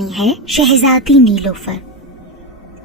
कहानी है शहजादी नीलोफर।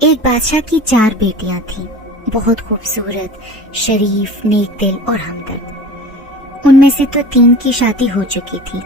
एक बादशाह की 4 बेटियां थीं, बहुत खूबसूरत, शरीफ, नेक दिल और हमदर्द। उनमें से तो 3 की शादी हो चुकी थी,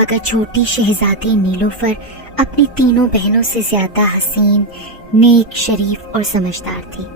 मगर छोटी शहजादी नीलोफर अपनी तीनों बहनों से ज्यादा हसीन, नेक, शरीफ और समझदार थी।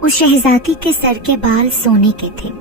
उस शहजादी के सर के बाल सोने के थे,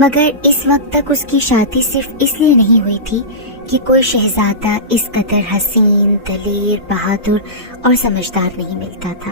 मगर इस वक्त तक उसकी शादी सिर्फ इसलिए नहीं हुई थी कि कोई शहजादा इस कदर हसीन, दलेर, बहादुर और समझदार नहीं मिलता था।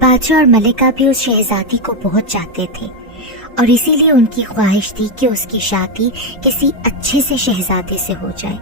बादशाह और मलिका भी उस शहजादी को बहुत चाहते थे और इसीलिए उनकी ख्वाहिश थी कि उसकी शादी किसी अच्छे से शहजादे से हो जाए।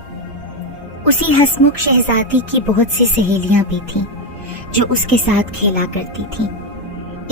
उसी हंसमुख शहजादी की बहुत सी सहेलियां भी थीं जो उसके साथ खेला करती थीं।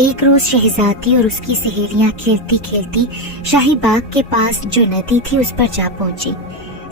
एक रोज शहजादी और उसकी सहेलियां खेलती खेलती शाही बाग के पास जो नदी थी उस पर जा पहुंची।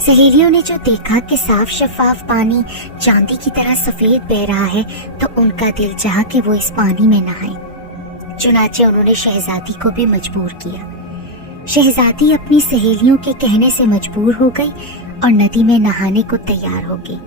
सहेलियों ने जो देखा कि साफ शफाफ पानी चांदी की तरह सफेद बह रहा है तो उनका दिल चाहा कि वो इस पानी में नहाए। चुनाचे उन्होंने शहजादी को भी मजबूर किया। शहजादी अपनी सहेलियों के कहने से मजबूर हो गई और नदी में नहाने को तैयार हो गई।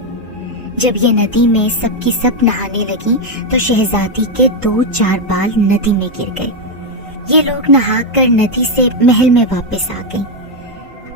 जब ये नदी में सबकी सब नहाने लगी तो शहजादी के 2-4 बाल नदी में गिर गए। ये लोग नहाकर नदी से महल में वापस आ गए।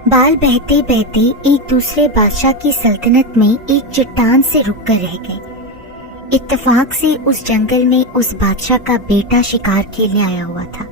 बाल बहते बहते एक दूसरे बादशाह की सल्तनत में एक चट्टान से रुक कर रह गए। इत्तेफाक से उस जंगल में उस बादशाह का बेटा शिकार खेलने आया हुआ था।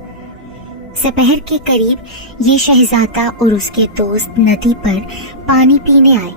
दोपहर के करीब ये शहजादा और उसके दोस्त नदी पर पानी पीने आए।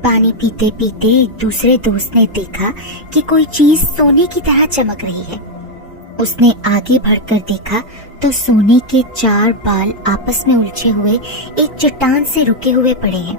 पानी पीते पीते एक दूसरे दोस्त ने देखा कि कोई चीज सोने की तरह चमक रही है। उसने आगे बढ़कर देखा तो सोने के 4 बाल आपस में उलझे हुए एक चट्टान से रुके हुए पड़े हैं।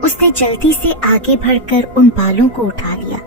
उसने जल्दी से आगे बढ़कर उन बालों को उठा लिया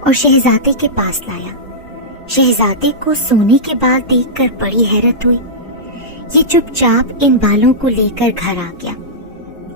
और शहजादे के पास लाया। शहजादे को सोने के बाल देखकर बड़ी हैरत हुई। ये चुपचाप इन बालों को लेकर घर आ गया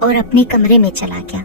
और अपने कमरे में चला गया।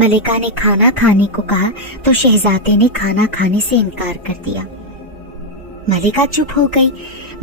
मलिका ने खाना खाने को कहा तो शहजादे ने खाना खाने से इनकार कर दिया। मलिका चुप हो गई,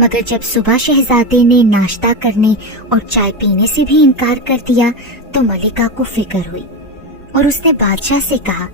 मगर जब सुबह शहजादे ने नाश्ता करने और चाय पीने से भी इनकार कर दिया तो मलिका को फिक्र हुई और उसने बादशाह से कहा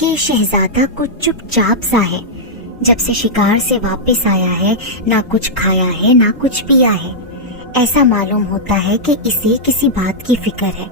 कि शहजादा कुछ चुपचाप सा है। जब से शिकार से वापस आया है ना कुछ खाया है ना कुछ पिया है। ऐसा मालूम होता है कि इसे किसी बात की फिक्र है,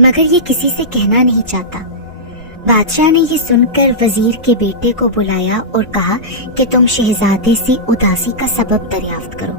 मगर ये किसी से कहना नहीं चाहता। बादशाह ने ये सुनकर वजीर के बेटे को बुलाया और कहा कि तुम शहजादे से उदासी का सबब दरियाफ्त करो।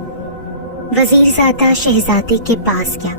वजीरजादा शहजादे के पास गया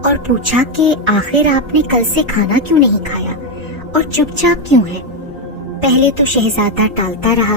और पूछा कि आखिर आपने कल से खाना क्यों नहीं खाया और चुपचाप क्यों है। पहले तो शहजादा टालता रहा,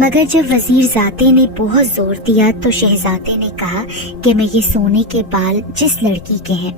मगर जब वजीरजादे ने बहुत जोर दिया तो शहजादे ने कहा कि मैं ये सोने के बाल जिस लड़की के हैं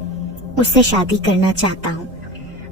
उससे शादी करना चाहता हूँ।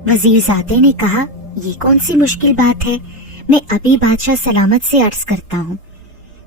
वजीरजादे ने कहा, ये कौन सी मुश्किल बात है, मैं अभी बादशाह सलामत से अर्ज करता हूँ।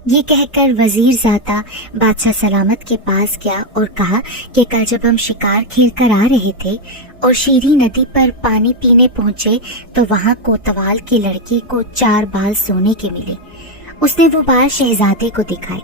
ये कहकर वजीरजादा बादशाह सलामत के पास गया और कहा कि कल जब हम शिकार खेल कर आ रहे थे और शीरी नदी पर पानी पीने पहुंचे तो वहाँ कोतवाल की लड़की को 4 बाल सोने के मिले। उसने वो बाल शहजादे को दिखाए।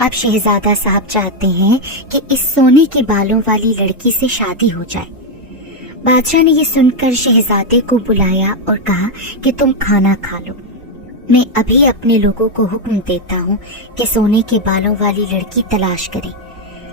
अब शहजादा साहब चाहते हैं कि इस सोने के बालों वाली लड़की से शादी हो जाए। बादशाह ने ये सुनकर शहजादे को बुलाया और कहा कि तुम खाना खा लो। मैं अभी अपने लोगों को हुक्म देता हूँ कि सोने के बालों वाली लड़की तलाश करें।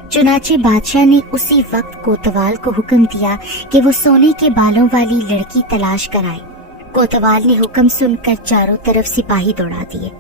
चुनाचे बादशाह ने उसी वक्त कोतवाल को हुक्म दिया कि वो सोने के बालों वाली लड़की तलाश कराए। कोतवाल ने हुक्म सुनकर चारों तरफ सिपाही दौड़ा दिए।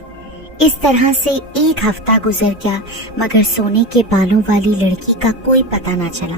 इस तरह से 1 हफ्ता गुजर गया, मगर सोने के बालों वाली लड़की का कोई पता न चला।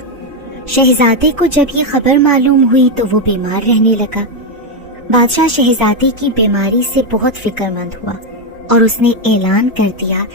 शहजादे को जब ये खबर मालूम हुई तो वो बीमार रहने लगा। बादशाह शहजादे की बीमारी से बहुत फिक्रमंद हुआ और उसने ऐलान कर दिया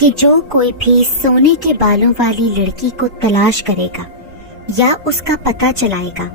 कि जो कोई भी सोने के बालों वाली लड़की को तलाश करेगा या उसका पता चलाएगा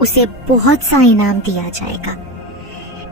उसे बहुत सा इनाम दिया जाएगा।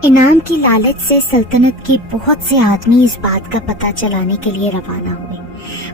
इनाम की लालच से सल्तनत के बहुत से आदमी इस बात का पता चलाने के लिए रवाना हुए,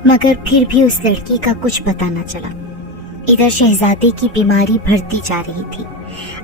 मगर फिर भी उस लड़की का कुछ पता न चला। इधर शहजादे की बीमारी बढ़ती जा रही थी।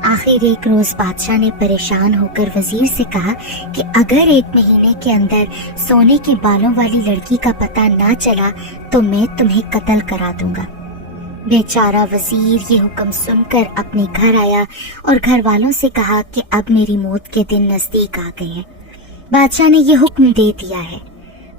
आखिर एक रोज बादशाह ने परेशान होकर वजीर से कहा कि अगर 1 महीने के अंदर सोने के बालों वाली लड़की का पता ना चला तो मैं तुम्हें कत्ल करा दूंगा। बेचारा वजीर ये हुक्म सुनकर अपने घर आया और घर वालों से कहा कि अब मेरी मौत के दिन नजदीक आ गए हैं। बादशाह ने ये हुक्म दे दिया है।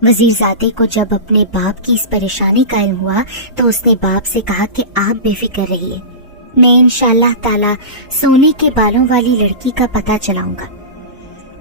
वजीरजादे को जब अपने बाप की इस परेशानी का इल्म हुआ तो उसने बाप से कहा कि आप बेफिक्र रहिए, मैं इंशाअल्लाह ताला सोने के बालों वाली लड़की का पता चलाऊंगा।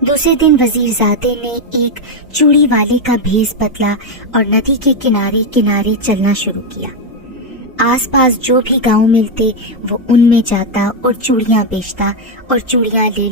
दूसरे दिन वजीरजादे ने एक चूड़ी वाले का भेष बदला और नदी के किनारे किनारे चलना शुरू किया। आसपास जो भी गांव मिलते वो उनमें जाता और चूड़ियां बेचता और चूड़ियां ले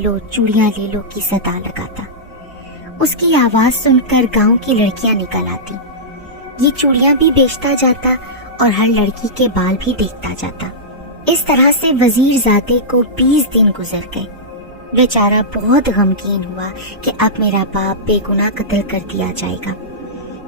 लो की सदा लगाता। उसकी आवाज सुनकर गांव की लड़कियां निकल आती। ये चूड़ियां भी बेचता जाता और हर लड़की के बाल भी देखता जाता। इस तरह से वजीरजादे को 20 दिन गुजर गए। बेचारा बहुत गमगीन हुआ कि अब मेरा बाप बेगुनाह कत्ल कर दिया जाएगा।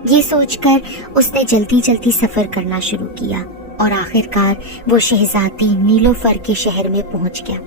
ये सोचकर उसने जल्दी जल्दी सफर करना शुरू किया और आखिरकार वो शहजादी नीलोफर के शहर में पहुंच गया।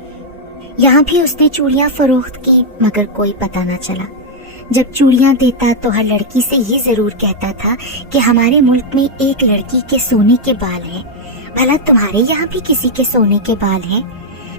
यहाँ भी उसने चूड़ियां फरोख्त की मगर कोई पता न चला। जब चूड़ियां देता तो हर लड़की से ये जरूर कहता था कि हमारे मुल्क में एक लड़की के सोने के बाल हैं, भला तुम्हारे यहाँ भी किसी के सोने के बाल हैं?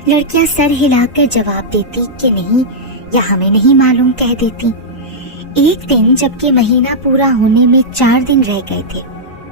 लड़कियां सर हिलाकर जवाब देती कि नहीं या हमें नहीं मालूम कह देती। एक दिन जबकि महीना पूरा होने में 4 दिन रह गए थे,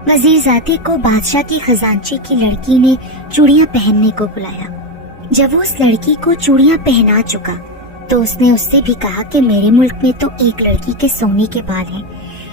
वजीरजादे को बादशाह की खजांची की लड़की ने चूड़ियां पहनने को बुलाया। जब वो उस लड़की को चूड़ियां पहना चुका तो उसने उससे भी कहा कि मेरे मुल्क में तो एक लड़की के सोने के बाल हैं,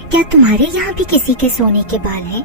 क्या तुम्हारे यहाँ भी किसी के सोने के बाल हैं?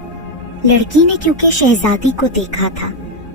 लड़की ने क्योंकि शहजादी को देखा था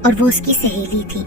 और वो उसकी सहेली थी,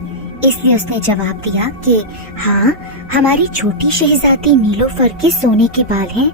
इसलिए उसने जवाब दिया कि हाँ, हमारी छोटी शहजादी नीलोफर के सोने के बाल हैं।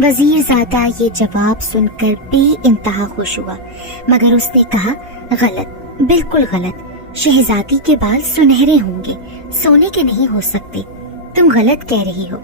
वजीरजादा ये जवाब सुनकर बेइंतहा खुश हुआ, मगर उसने कहा गलत, बिल्कुल गलत। शहजादी के बाल सुनहरे होंगे, सोने के नहीं हो सकते, तुम गलत कह रही हो।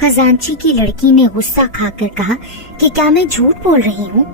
खजांची की लड़की ने गुस्सा खाकर कहा कि क्या मैं झूठ बोल रही हूँ?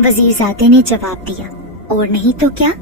वजीरजादे ने जवाब दिया, और नहीं तो क्या।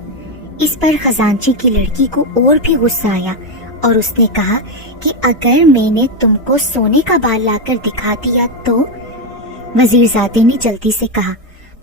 इस पर खजांची की लड़की को और भी गुस्सा आया और उसने कहा कि अगर मैंने तुमको सोने का बाल लाकर दिखा दिया तो? वजीरजादे ने जल्दी से कहा,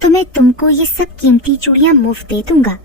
तो मैं तुमको ये सब कीमती चूड़ियां मुफ्त दे दूंगा,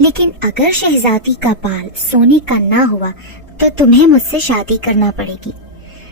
लेकिन अगर शहजादी का बाल सोने का ना हुआ तो तुम्हें मुझसे शादी करना पड़ेगी।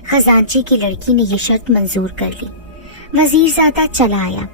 खजांची की लड़की ने ये शर्त मंजूर कर ली। वजीरजादा चला आया।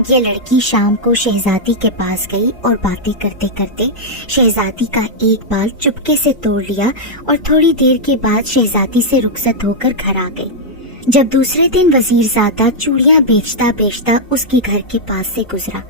ये लड़की शाम को शहजादी के पास गई और बातें करते करते शहजादी का एक बाल चुपके से तोड़ लिया और थोड़ी देर के बाद शहजादी से रुखसत होकर घर आ गई। जब दूसरे दिन वजीरजादा चूड़ियां बेचता बेचता उसके घर के पास से गुजरा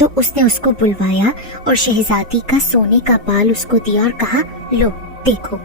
तो उसने उसको बुलवाया और शहजादी का सोने का बाल उसको दिया और कहा, लो देखो,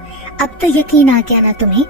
अब तो यकीन आ गया ना तुम्हें?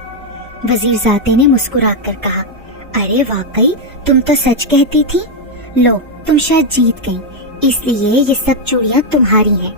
वजीरजादे ने मुस्कुराकर कहा, अरे वाकई तुम तो सच कहती थी। लो, तुम शायद जीत गई, इसलिए ये सब चूड़ियां तुम्हारी हैं।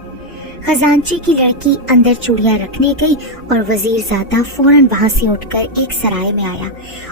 खजांची की लड़की अंदर चूड़ियां रखने गई और वजीरजादा फौरन वहां से उठकर एक सराय में आया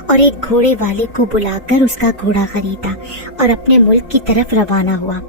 और एक घोड़े वाले को बुलाकर उसका घोड़ा खरीदा और अपने मुल्क की तरफ रवाना हुआ,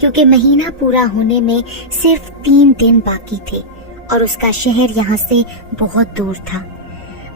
क्योंकि महीना पूरा होने में सिर्फ 3 दिन बाकी थे और उसका शहर यहाँ से बहुत दूर था।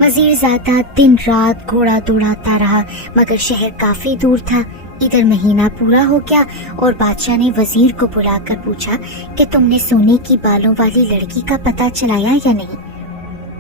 वजीरजादा दिन रात घोड़ा दौड़ाता रहा, मगर शहर काफी दूर था। इधर महीना पूरा हो गया और बादशाह ने वजीर को बुलाकर पूछा कि तुमने सोने की बालों वाली लड़की का पता चलाया या नहीं?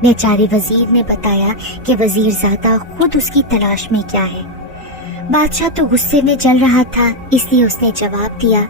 बेचारे वजीर ने बताया कि वजीरजादा खुद उसकी तलाश में क्या है। बादशाह तो गुस्से में जल रहा था, इसलिए उसने जवाब दिया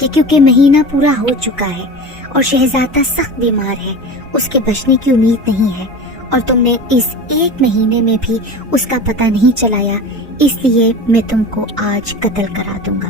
कि क्योंकि महीना पूरा हो चुका है और शहजादा सख्त बीमार है, उसके बचने की उम्मीद नहीं है और तुमने इस 1 महीने में भी उसका पता नहीं चलाया, इसलिए मैं तुमको आज कत्ल करा दूंगा।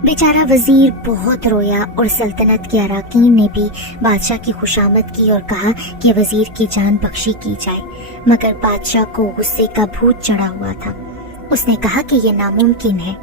बेचारा वजीर बहुत रोया और सल्तनत के अराकीन ने भी बादशाह की खुशामद की और कहा कि वजीर की जान बख्शी की जाए, मगर बादशाह को गुस्से का भूत चढ़ा हुआ था। उसने कहा कि यह नामुमकिन है।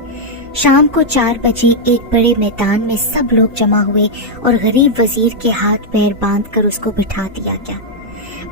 शाम को 4 बजे एक बड़े मैदान में सब लोग जमा हुए और गरीब वजीर के हाथ पैर बांधकर उसको बिठा दिया गया।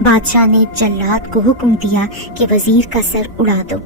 बादशाह ने जल्लाद को हुक्म दिया कि वजीर का सर उड़ा दो।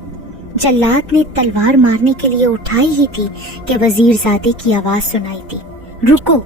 जल्लाद ने तलवार मारने के लिए उठाई ही थी कि वजीरजादे की आवाज सुनाई दी, रुको,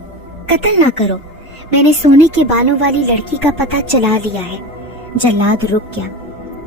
कत्ल ना करो, मैंने सोने के बालों वाली लड़की का पता चला लिया है। जल्लाद रुक गया।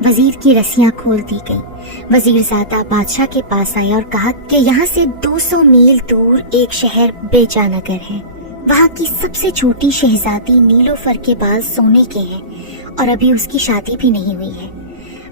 वजीर की रस्सियां खोल दी गई। वजीरजादा बादशाह के पास आया और कहा कि यहाँ से 200 मील दूर एक शहर बेजानगर है, वहाँ की सबसे छोटी शहजादी नीलोफर के बाल सोने के हैं और अभी उसकी शादी भी नहीं हुई है।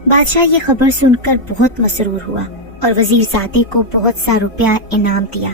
बादशाह ये खबर सुनकर बहुत मसरूर हुआ और वजीरजादे को बहुत सा रुपया इनाम दिया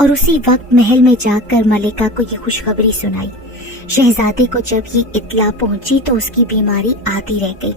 और उसी वक्त महल में जाकर मलिका को ये खुशखबरी सुनाई। शहजादे को जब ये इत्तला पहुंची तो उसकी बीमारी आती रह गई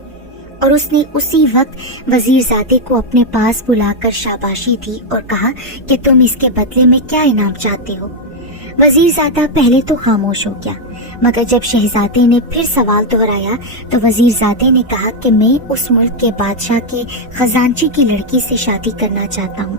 और उसने उसी वक्त वजीरजादे को अपने पास बुलाकर शाबाशी दी और कहा कि तुम इसके बदले में क्या इनाम चाहते हो। वजीरजादा पहले तो खामोश हो गया, मगर जब शहजादे ने फिर सवाल दोहराया तो वजीरजादे ने कहा कि मैं उस मुल्क के बादशाह के खजांची की लड़की से शादी करना चाहता हूँ।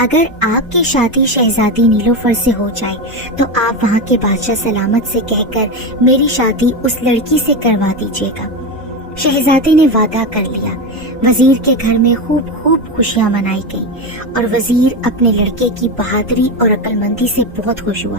अगर आपकी शादी शहजादी नीलोफर से हो जाए तो आप वहाँ के बादशाह सलामत से कहकर मेरी शादी उस लड़की से करवा दीजिएगा। शहजादे ने वादा कर लिया। वजीर के घर में खूब खूब खुशियां मनाई गई और वजीर अपने लड़के की बहादुरी और अक्लमंदी से बहुत खुश हुआ।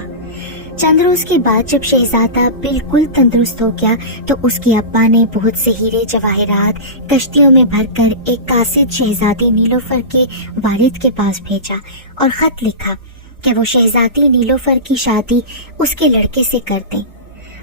चंद रोज के बाद जब शहजादा बिल्कुल तंदुरुस्त हो गया तो उसके अब्बा ने बहुत से हीरे जवाहरात कश्तियों में भरकर एक कासिद शहजादी नीलोफर के वालिद के पास भेजा और खत लिखा कि वो शहजादी नीलोफर की शादी उसके लड़के से कर दें।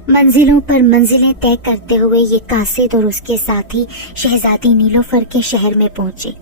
मंजिलों पर मंजिलें तय करते हुए ये कासिद और उसके साथी शहजादी नीलोफर के शहर में पहुंचे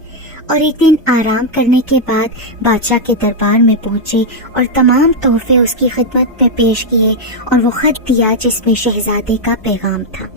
और एक दिन आराम करने के बाद बादशाह के दरबार में पहुंचे और तमाम तोहफे उसकी खिदमत में पेश किए और वो खत दिया जिसमें शहजादे का पैगाम था।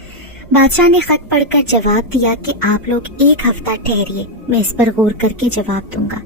बादशाह ने खत पढ़कर जवाब दिया कि आप लोग एक हफ्ता ठहरिए, मैं इस पर गौर करके जवाब दूंगा।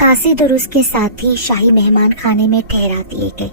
कासिद और उसके साथी शाही मेहमान खाने में ठहरा दिए गए।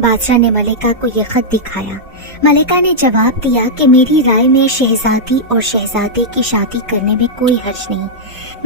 बादशाह ने मलिका को यह खत दिखाया। मलिका ने जवाब दिया कि मेरी राय में शहजादी और शहजादे की शादी करने में कोई हर्ज नहीं,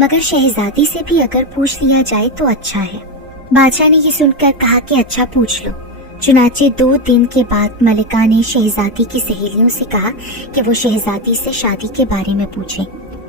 मगर शहजादी से भी अगर पूछ लिया जाए तो अच्छा है। बादशाह ने ये सुनकर कहा कि अच्छा पूछ लो। चुनाचे 2 दिन के बाद मलिका ने शहजादी की सहेलियों से कहा कि वो शहजादी से शादी के बारे में पूछें।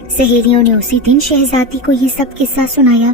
सहेलियों ने उसी दिन शहजादी को ये सब किस्सा सुनाया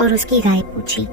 और उसकी राय पूछी।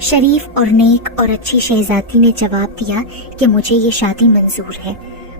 शरीफ और नेक और अच्छी शहजादी ने जवाब दिया कि मुझे ये शादी मंजूर है,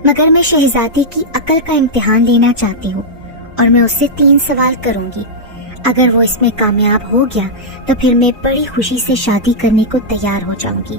मगर मैं शहजादी की अकल का इम्तिहान लेना चाहती हूँ और मैं उससे 3 सवाल करूँगी। अगर वो इसमें कामयाब हो गया तो फिर मैं बड़ी खुशी से शादी करने को तैयार हो जाऊंगी,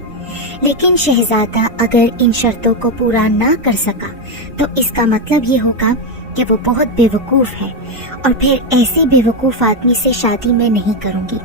लेकिन शहजादा अगर इन शर्तों को पूरा ना कर सका तो इसका मतलब ये होगा कि वो बहुत बेवकूफ़ है और फिर ऐसे बेवकूफ़ आदमी से शादी मैं नहीं करूँगी।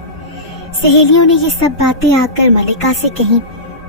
सहेलियों ने ये सब बातें आकर मलिका से कही।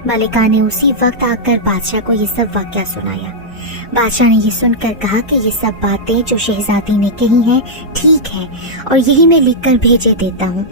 मलिका ने उसी वक्त आकर बादशाह को ये सब वाक़या सुनाया। बादशाह ने ये सुनकर कहा कि ये सब बातें जो शहजादी ने कही हैं ठीक है और यही मैं लिखकर भेजे देता हूँ।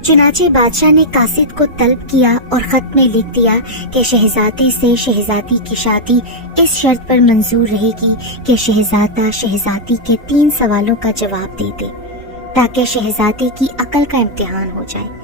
चुनाचे बादशाह ने कासिद को तलब किया और खत में लिख दिया कि शहजादे से शहजादी की शादी इस शर्त पर मंजूर रहेगी कि शहजादा शहजादी के 3 सवालों का जवाब दे दे, ताकि शहजादे की अकल का इम्तिहान हो जाए।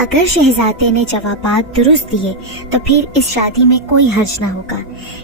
अगर शहजादे ने जवाबात दुरुस्त दिए तो फिर इस शादी में कोई हर्ज ना होगा,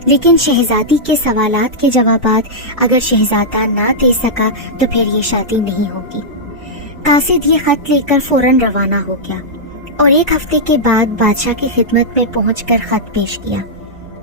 लेकिन शहजादी के सवालात के जवाबात अगर शहजादा ना दे सका तो फिर ये शादी नहीं होगी। कासिद ये खत लेकर फौरन रवाना हो गया और 1 हफ्ते के बाद बादशाह की खिदमत में पहुंचकर खत पेश किया।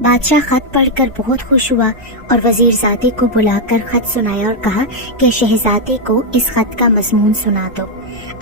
बादशाह खत पढ़कर बहुत खुश हुआ और वजीरजादे को बुलाकर खत सुनाया और कहा कि शहजादे को इस खत का मजमून सुना दो।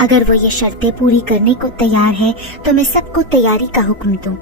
अगर वो ये शर्तें पूरी करने को तैयार है तो मैं सबको तैयारी का हुक्म दूं,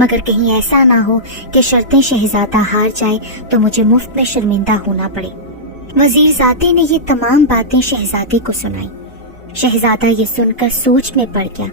मगर कहीं ऐसा ना हो कि शर्तें शहजादा हार जाए तो मुझे मुफ्त में शर्मिंदा होना पड़े। वजीरजादे ने ये तमाम बातें शहजादे को सुनाई। शहजादा ये सुनकर सोच में पड़ गया।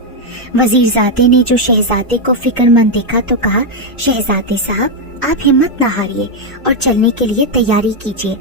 वजीरजादे ने जो शहजादे को फिक्रमंद देखा तो कहा, शहजादे साहब आप हिम्मत ना हारिए और चलने के लिए तैयारी कीजिए।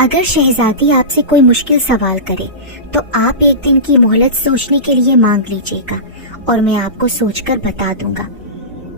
अगर शहजादी आपसे कोई मुश्किल सवाल करे तो आप 1 दिन की मोहलत सोचने के लिए मांग लीजिएगा और मैं आपको सोचकर बता दूंगा।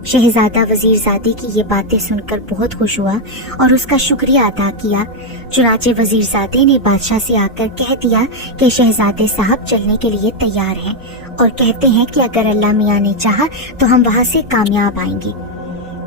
शहजादा वजीरजादे की ये बातें सुनकर बहुत खुश हुआ और उसका शुक्रिया अदा किया। चुनाचे वजीरजादे ने बादशाह से आकर कह दिया कि शहजादे साहब चलने के लिए तैयार हैं और कहते हैं कि अगर अल्लाह मियाँ ने चाहा तो हम वहाँ से कामयाब आएंगे।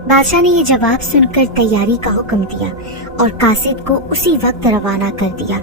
बादशाह ने ये जवाब सुनकर तैयारी का हुक्म दिया और कासिद को उसी वक्त रवाना कर दिया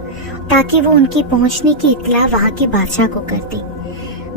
ताकि वो उनके पहुंचने की इत्तला वहाँ के बादशाह को कर दे।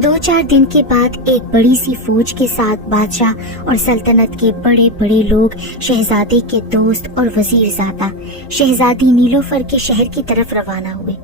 2-4 दिन के बाद एक बड़ी सी फौज के साथ बादशाह और सल्तनत के बड़े बड़े लोग, शहजादे के दोस्त और वजीरजादा शहजादी नीलोफर के शहर की तरफ रवाना हुए।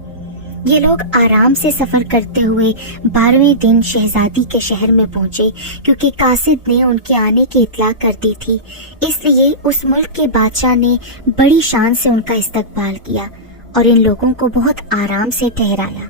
یہ لوگ آرام سے سفر کرتے ہوئے 12ویں دن شہزادی کے شہر میں پہنچے، کیونکہ قاصد نے ان کے آنے کی اطلاع کر دی تھی۔ اس لیے اس ملک کے بادشاہ نے بڑی شان سے ان کا استقبال کیا اور ان لوگوں کو بہت آرام سے ٹھہرایا۔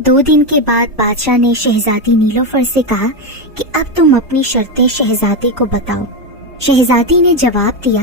2 دن کے بعد بادشاہ نے شہزادی نیلوفر سے کہا کہ اب تم اپنی شرطیں شہزادے کو بتاؤ۔ شہزادی نے جواب دیا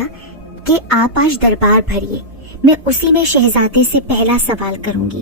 کہ آپ آج دربار بھریے، میں اسی میں شہزادے سے پہلا سوال کروں گی۔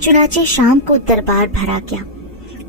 چنانچہ شام کو دربار بھرا گیا۔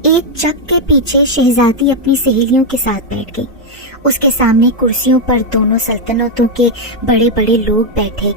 ایک چک کے پیچھے شہزادی اپنی سہیلیوں کے ساتھ بیٹھ گئی۔ اس کے سامنے کرسیوں پر دونوں سلطنتوں کے بڑے بڑے لوگ بیٹھے،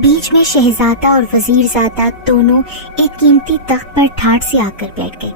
بیچ میں شہزادہ اور وزیر زادہ دونوں ایک قیمتی تخت پر ٹھاٹھ سے آ کر بیٹھ گئے۔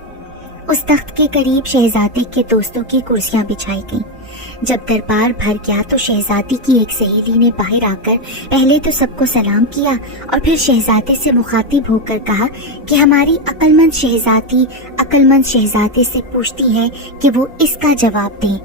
اس تخت کے قریب شہزادی کے دوستوں کی کرسیاں بچھائی گئیں۔ جب دربار بھر گیا تو شہزادی کی ایک سہیلی نے باہر آ کر پہلے تو سب کو سلام کیا اور پھر شہزادے سے مخاطب ہو کر کہا کہ ہماری عقلمند شہزادی عقلمند شہزادے سے پوچھتی ہے کہ وہ اس کا جواب دیں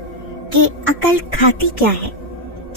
کہ عقل کھاتی کیا ہے۔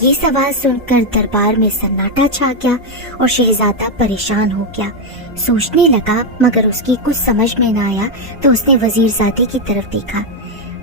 یہ سوال سن کر دربار میں سناٹا چھا گیا اور شہزادہ پریشان ہو گیا۔ سوچنے لگا مگر اس کی کچھ سمجھ میں نہ آیا تو اس نے وزیر زادے کی طرف دیکھا۔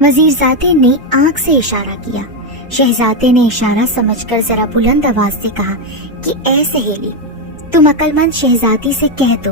وزیر زادے نے آنکھ سے اشارہ کیا۔ شہزادے نے اشارہ سمجھ کر ذرا بلند آواز سے کہا کہ اے سہیلی، تم عقلمند شہزادی سے کہہ دو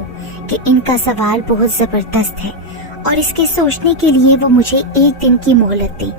کہ ان کا سوال بہت زبردست ہے اور اس کے سوچنے کے لیے وہ مجھے 1 دن کی مہلت دیں۔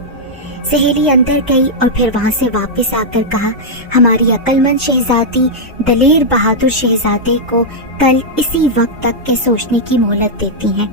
سہیلی اندر گئی اور پھر وہاں سے واپس آ کر کہا، ہماری عقلمند شہزادی دلیر بہادر شہزادے کو کل اسی وقت تک کے سوچنے کی مہلت دیتی ہیں۔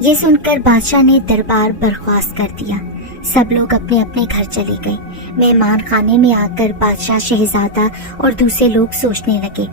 یہ سن کر بادشاہ نے دربار برخاست کر دیا۔ سب لوگ اپنے اپنے گھر چلے گئے۔ مہمان خانے میں آ کر بادشاہ، شہزادہ اور دوسرے لوگ سوچنے لگے۔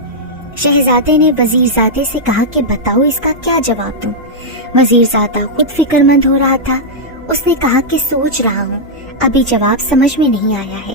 شہزادے نے وزیر زادے سے کہا کہ بتاؤ اس کا کیا جواب دوں۔ وزیر زادہ خود فکر مند ہو رہا تھا۔ اس نے کہا کہ سوچ رہا ہوں، ابھی جواب سمجھ میں نہیں آیا ہے۔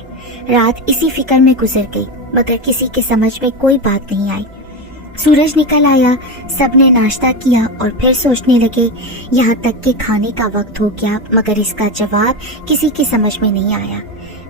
رات اسی فکر میں گزر گئی مگر کسی کے سمجھ میں کوئی بات نہیں آئی۔ سورج نکل آیا، سب نے ناشتہ کیا اور پھر سوچنے لگے، یہاں تک کہ کھانے کا وقت ہو گیا مگر اس کا جواب کسی کی سمجھ میں نہیں آیا۔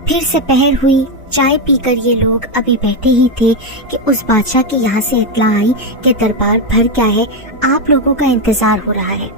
پھر سپہر ہوئی، چائے پی کر یہ لوگ ابھی بیٹھے ہی تھے کہ اس بادشاہ کے یہاں سے اطلاع آئی کہ دربار بھر گیا ہے، آپ لوگوں کا انتظار ہو رہا ہے۔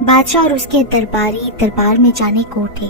بادشاہ اور اس کے درباری دربار میں جانے کو اٹھے۔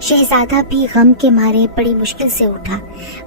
شہزادہ بھی غم کے مارے بڑی مشکل سے اٹھا۔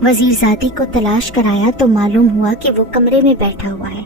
وزیر زادی کو تلاش کرایا تو معلوم ہوا کہ وہ کمرے میں بیٹھا ہوا ہے۔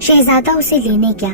شہزادہ اسے لینے گیا،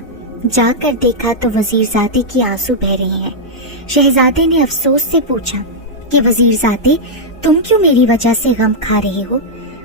جا کر دیکھا تو وزیر زادی کی آنسو بہہ رہے ہیں۔ شہزادے نے افسوس سے پوچھا کہ وزیر زادے، تم کیوں میری وجہ سے غم کھا رہے ہو؟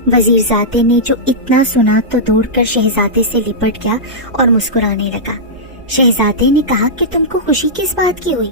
وزیر زادے نے جو اتنا سنا تو دوڑ کر شہزادے سے لپٹ گیا اور مسکرانے لگا۔ شہزادے نے کہا کہ تم کو خوشی کس بات کی ہوئی؟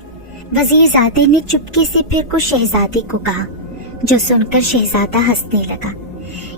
وزیر زادے نے چپکے سے پھر کچھ شہزادے کو کہا، جو سن کر شہزادہ ہنسنے لگا۔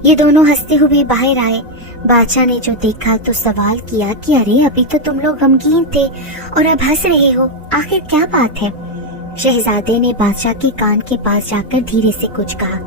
یہ دونوں ہنستے ہوئے باہر آئے۔ بادشاہ نے جو دیکھا تو سوال کیا کہ ارے ابھی تو تم لوگ غمگین تھے اور اب ہنس رہے ہو، آخر کیا بات ہے؟ شہزادے نے بادشاہ کے کان کے پاس جا کر دھیرے سے کچھ کہا۔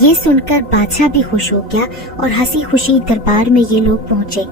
یہ سن کر بادشاہ بھی خوش ہو گیا اور ہنسی خوشی دربار میں یہ لوگ پہنچے۔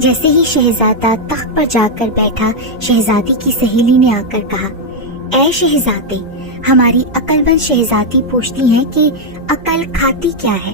جیسے ہی شہزادہ تخت پر جا کر بیٹھا، شہزادی کی سہیلی نے آ کر کہا، اے شہزادے، ہماری عقلمند شہزادی پوچھتی ہیں کہ عقل کھاتی کیا ہے؟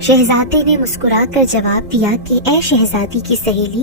شہزادے نے مسکرا کر جواب دیا کہ اے شہزادی کی سہیلی،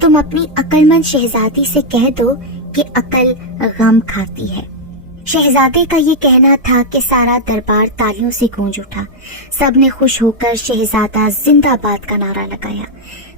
تم اپنی عقلمند شہزادی سے کہہ دو کہ عقل غم کھاتی ہے۔ شہزادے کا یہ کہنا تھا کہ سارا دربار تالیوں سے گونج اٹھا۔ سب نے خوش ہو کر شہزادہ زندہ باد کا نعرہ لگایا۔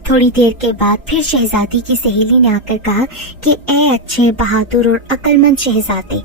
تھوڑی دیر کے بعد پھر شہزادی کی سہیلی نے آ کر کہا کہ اے اچھے، بہادر اور عقلمند شہزادے،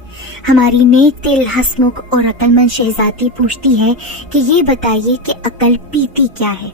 ہماری نیک دل، ہسمکھ اور عقلمند شہزادی پوچھتی ہے کہ یہ بتائیے کہ عقل پیتی کیا ہے؟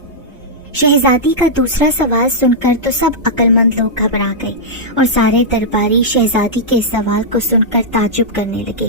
شہزادی کا دوسرا سوال سن کر تو سب عقلمند لوگ گھبرا گئے اور سارے درباری شہزادی کے اس سوال کو سن کر تعجب کرنے لگے۔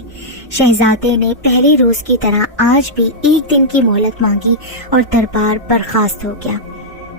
شہزادے نے پہلے روز کی طرح آج بھی 1 دن کی مہلت مانگی اور دربار برخاست ہو گیا۔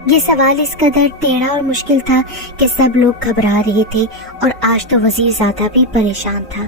یہ سوال اس قدر ٹیڑھا اور مشکل تھا کہ سب لوگ گھبرا رہے تھے اور آج تو وزیر زادہ بھی پریشان تھا۔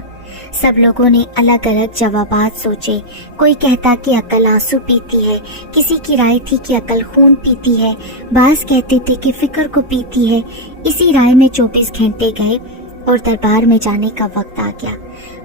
سب لوگوں نے الگ الگ جوابات سوچے۔ کوئی کہتا کہ عقل آنسو پیتی ہے، کسی کی رائے تھی کہ عقل خون پیتی ہے، بعض کہتے تھے کہ فکر کو پیتی ہے۔ اسی رائے میں 24 گھنٹے گئے اور دربار میں جانے کا وقت آ گیا۔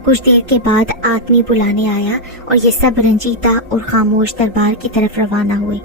کچھ دیر کے بعد آدمی بلانے آیا اور یہ سب رنجیدہ اور خاموش دربار کی طرف روانہ ہوئے۔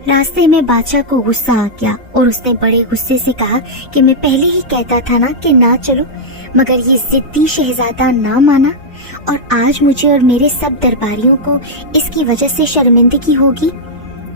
रास्ते में बादशाह को गुस्सा आ गया और उसने बड़े गुस्से से कहा कि मैं पहले ही कहता था ना कि ना चलो, मगर ये जिद्दी शहजादा ना माना और आज मुझे और मेरे सब दरबारियों को इसकी वजह से शर्मिंदगी होगी।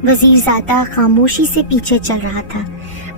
वजीरजादा खामोशी से पीछे चल रहा था।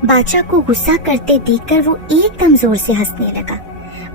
बादशाह को गुस्सा करते देखकर वो एकदम जोर से हंसने लगा।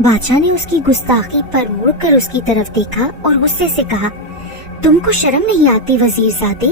बादशाह ने उसकी गुस्ताखी पर मुड़कर उसकी तरफ देखा और गुस्से से कहा, तुमको शर्म नहीं आती वजीरजादे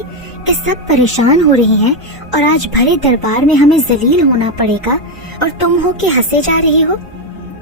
कि सब परेशान हो रहे हैं और आज भरे दरबार में हमें जलील होना पड़ेगा और तुम हो के हंसे जा रहे हो।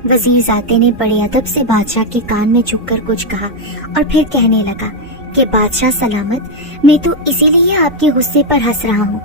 वजीरजादे ने बड़े अदब से बादशाह के कान में झुककर कुछ कहा और फिर कहने लगा कि बादशाह सलामत, मैं तो इसीलिए आपके गुस्से पर हंस रहा हूँ।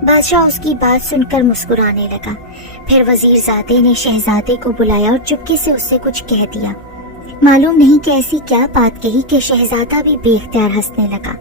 बादशाह उसकी बात सुनकर मुस्कुराने लगा। फिर वजीरजादे ने शहजादे को बुलाया और चुपके से उससे कुछ कह दिया। मालूम नहीं कि ऐसी क्या बात कही कि शहजादा भी बेख्तियार हंसने लगा।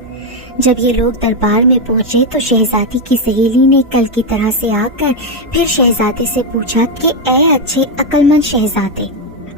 जब ये लोग दरबार में पहुंचे तो शहजादी की सहेली ने कल की तरह से आकर फिर शहजादे से पूछा कि ऐ अच्छे अक्लमंद शहजादे,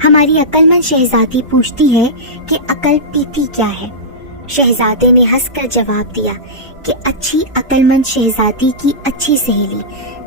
हमारी अक्लमंद शहजादी पूछती है कि अकल पीती क्या है। शहजादे ने हंसकर जवाब दिया कि अच्छी अक्लमंद शहजादी की अच्छी सहेली,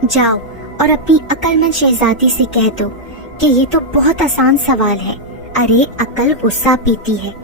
जाओ और अपनी अक्लमंद शहजादी से कह दो कि ये तो बहुत आसान सवाल है, अरे अकल गुस्सा पीती है।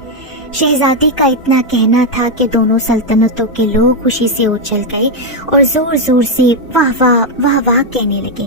शहजादी का इतना कहना था कि दोनों सल्तनतों के लोग खुशी से उछल गए और जोर जोर से वाह वाह वाह वाह कहने लगे।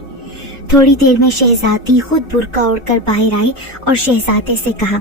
थोड़ी देर में शहजादी खुद बुर्का ओढ़कर बाहर आई और शहजादे से कहा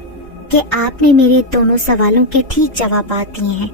कि आपने मेरे दोनों सवालों के ठीक जवाब दिए हैं।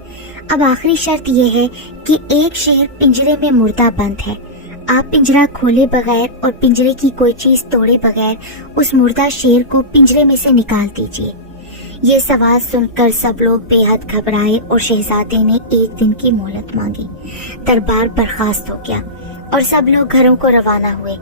अब आखिरी शर्त यह है कि एक शेर पिंजरे में मुर्दा बंद है। आप पिंजरा खोले बगैर और पिंजरे की कोई चीज तोड़े बगैर उस मुर्दा शेर को पिंजरे में से निकाल दीजिए। ये सवाल सुनकर सब लोग बेहद घबराए और शहजादे ने एक दिन की मोहलत मांगी। दरबार बर्खास्त हो गया और सब लोग घरों को रवाना हुए।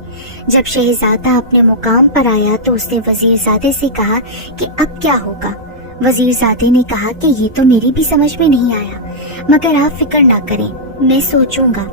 जब शहजादा अपने मुकाम पर आया तो उसने वजीरजादे से कहा कि अब क्या होगा। वजीरजादे ने कहा कि ये तो मेरी भी समझ में नहीं आया, मगर आप फिक्र ना करें, मैं सोचूंगा।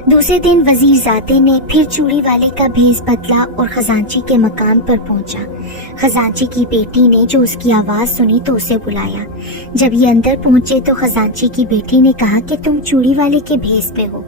दूसरे दिन वजीरजादे ने फिर चूड़ी वाले का भेष बदला और खजांची के मकान पर पहुंचा। खजांची की बेटी ने जो उसकी आवाज सुनी तो उसे बुलाया। जब ये अंदर पहुंचे तो खजांची की बेटी ने कहा कि तुम चूड़ी वाले के भेष में हो,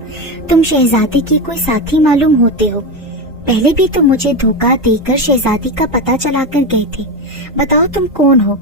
तुम शहजादी के कोई साथी मालूम होते हो। पहले भी तुम मुझे धोखा देकर शहजादी का पता चलाकर गए थे, बताओ तुम कौन हो।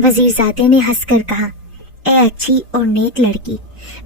वजीरजादे ने हंसकर कहा, ए अच्छी और नेक लड़की,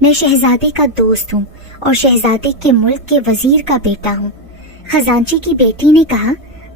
मैं शहजादे का दोस्त हूँ और शहजादे के मुल्क के वजीर का बेटा हूँ। खजांची की बेटी ने कहा,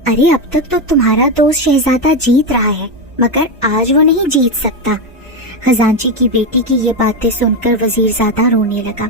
अरे अब तक तो तुम्हारा दोस्त शहजादा जीत रहा है, मगर आज वो नहीं जीत सकता। खजांची की बेटी की ये बातें सुनकर वजीरजादा रोने लगा।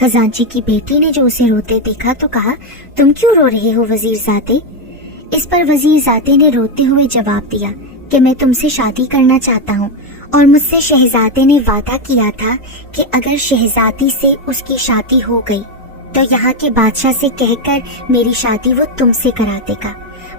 खजांची की बेटी ने जो उसे रोते देखा तो कहा, तुम क्यों रो रहे हो वजीरजादे। इस पर वजीरजादे ने रोते हुए जवाब दिया कि मैं तुमसे शादी करना चाहता हूँ और मुझसे शहजादे ने वादा किया था कि अगर शहजादी से उसकी शादी हो गई तो यहाँ के बादशाह से कहकर मेरी शादी वो तुमसे करा देगा,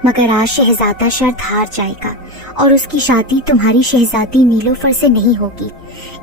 मगर आज शहजादा शर्त हार जाएगा और उसकी शादी तुम्हारी शहजादी नीलोफर से नहीं होगी।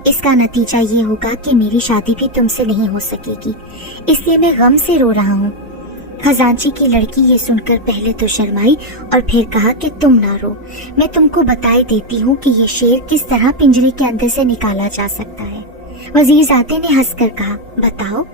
इसका नतीजा ये होगा कि मेरी शादी भी तुमसे नहीं हो सकेगी, इसलिए मैं गम से रो रहा हूँ। खजांची की लड़की ये सुनकर पहले तो शर्माई और फिर कहा कि तुम ना रो, मैं तुमको बताए देती हूँ कि ये शेर किस तरह पिंजरे के अंदर से निकाला जा सकता है। वजीरजादे ने हंसकर कहा, बताओ।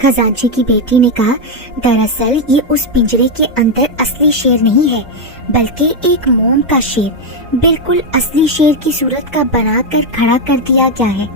खजांची की बेटी ने कहा, दरअसल ये उस पिंजरे के अंदर असली शेर नहीं है, बल्कि एक मोम का शेर, बिल्कुल असली शेर की सूरत का बनाकर खड़ा कर दिया गया है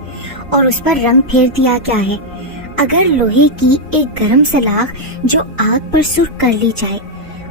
और उस पर रंग फेर दिया गया है। अगर लोहे की एक गर्म सलाख जो आग पर सुर्ख कर ली जाए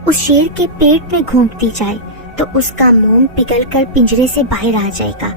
उस शेर के पेट में घूम दी जाए तो उसका मोम पिघलकर पिंजरे से बाहर आ जाएगा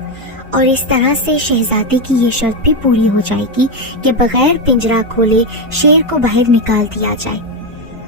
और इस तरह से शहजादी की ये शर्त भी पूरी हो जाएगी कि बगैर पिंजरा खोले शेर को बाहर निकाल दिया जाए।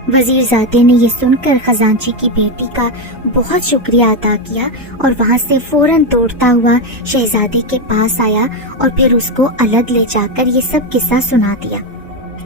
वजीरजादे ने ये सुनकर खजांची की बेटी का बहुत शुक्रिया अदा किया और वहाँ से फौरन दौड़ता हुआ शहजादे के पास आया और फिर उसको अलग ले जाकर ये सब किस्सा सुना दिया।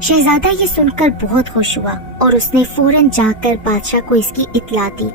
शहजादा ये सुनकर बहुत खुश हुआ और उसने फौरन जाकर बादशाह को इसकी इत्तला दी।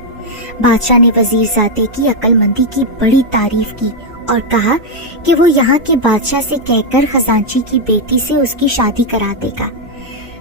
बादशाह ने वजीरजादे की अक्लमंदी की बड़ी तारीफ की और कहा कि वो यहाँ के बादशाह से कहकर खजांची की बेटी से उसकी शादी करा देगा।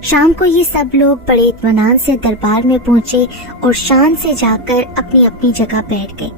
शाम को ये सब लोग बड़े इत्मीनान से दरबार में पहुंचे और शान से जाकर अपनी अपनी जगह बैठ गए।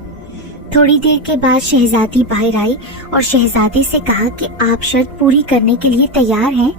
थोड़ी देर के बाद शहजादी बाहर आई और शहजादे से कहा कि आप शर्त पूरी करने के लिए तैयार हैं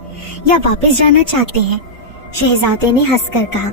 या वापस जाना चाहते हैं। शहजादे ने हंसकर कहा,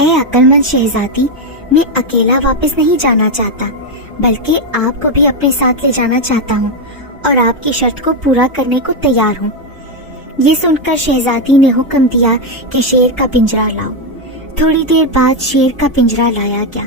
ए अक्लमंद शहजादी, मैं अकेला वापस नहीं जाना चाहता, बल्कि आपको भी अपने साथ ले जाना चाहता हूँ और आपकी शर्त को पूरा करने को तैयार हूँ। ये सुनकर शहजादी ने हुक्म दिया कि शेर का पिंजरा लाओ। थोड़ी देर बाद शेर का पिंजरा लाया गया।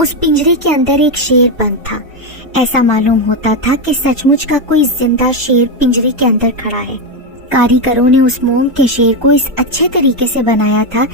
उस पिंजरे के अंदर एक शेर बंद था। ऐसा मालूम होता था कि सचमुच का कोई जिंदा शेर पिंजरे के अंदर खड़ा है। कारीगरों ने उस मोम के शेर को इस अच्छे तरीके से बनाया था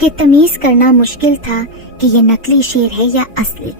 कि तमीज करना मुश्किल था कि ये नकली शेर है या असली।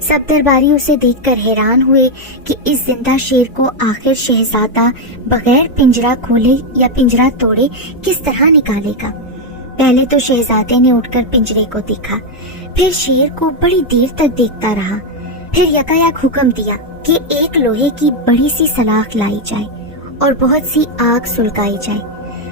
सब दरबारी उसे देखकर हैरान हुए कि इस जिंदा शेर को आखिर शहजादा बगैर पिंजरा खोले या पिंजरा तोड़े किस तरह निकालेगा। पहले तो शहजादे ने उठकर पिंजरे को देखा, फिर शेर को बड़ी देर तक देखता रहा। फिर यकायक हुक्म दिया कि एक लोहे की बड़ी सी सलाख लाई जाए और बहुत सी आग सुलगाई जाए।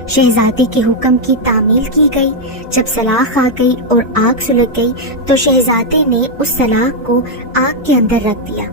शहजादे के हुक्म की तामील की गई। जब सलाख आ गई और आग सुलग गई तो शहजादे ने उस सलाख को आग के अंदर रख दिया।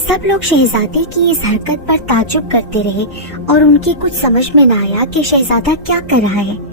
सब लोग शहजादे की इस हरकत पर ताज्जुब करते रहे और उनकी कुछ समझ में न आया कि शहजादा क्या कर रहा है।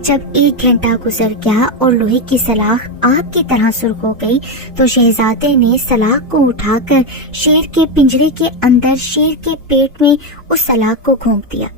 जब एक घंटा गुजर गया और लोहे की सलाख आग की तरह सुर्ख हो गई तो शहजादे ने सलाख को उठाकर शेर के पिंजरे के अंदर शेर के पेट में उस सलाख को घोंप दिया।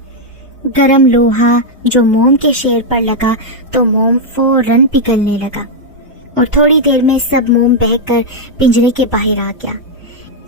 गरम लोहा जो मोम के शेर पर लगा तो मोम फौरन पिघलने लगा और थोड़ी देर में सब मोम बहकर पिंजरे के बाहर आ गया।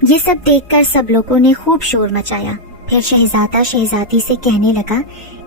ये सब देखकर सब लोगों ने खूब शोर मचाया। फिर शहजादा शहजादी से कहने लगा,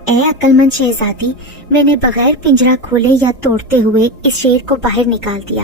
ए अक्लमंद शहजादी, मैंने बगैर पिंजरा खोले या तोड़ते हुए इस शेर को बाहर निकाल दिया।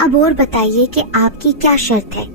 अब और बताइए कि आपकी क्या शर्त है।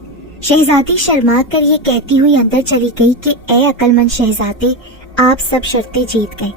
शहजादी शर्मा कर ये कहती हुई अंदर चली गई कि ए अक्लमंद शहजादे, आप सब शर्तें जीत गए।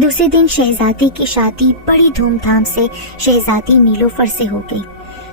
दूसरे दिन शहजादी की शादी बड़ी धूमधाम से शहजादी नीलोफर से हो गई।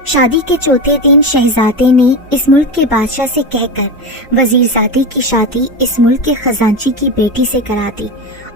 शादी के चौथे दिन शहजादे ने इस मुल्क के बादशाह से कहकर वजीरजादी की शादी इस मुल्क के खजांची की बेटी से करा दी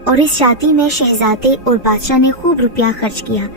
और इस शादी में शहजादे और बादशाह ने खूब रुपया खर्च किया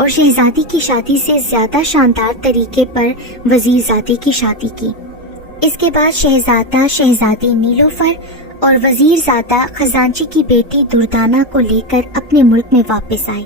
और शहजादी की शादी से ज्यादा शानदार तरीके पर वजीरजादी की शादी की। इसके बाद शहजादा शहजादी नीलोफर और वजीरजादा खजांची की बेटी दुर्दाना को लेकर अपने मुल्क में वापस आए।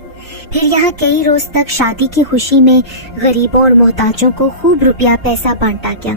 फिर यहाँ कई रोज तक शादी की खुशी में गरीबों और मोहताजों को खूब रुपया पैसा बांटा गया।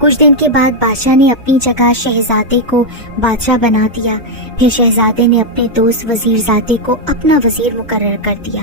कुछ दिन के बाद बादशाह ने अपनी जगह शहजादे को बादशाह बना दिया। फिर शहजादे ने अपने दोस्त वजीरजादे को अपना वजीर मुकर्रर कर दिया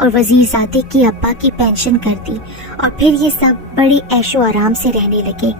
और वजीरजादे की अब्बा की पेंशन कर दी और फिर ये सब बड़ी ऐशो आराम से रहने लगे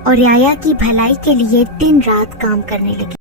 और रियाया की भलाई के लिए दिन रात काम करने लगे।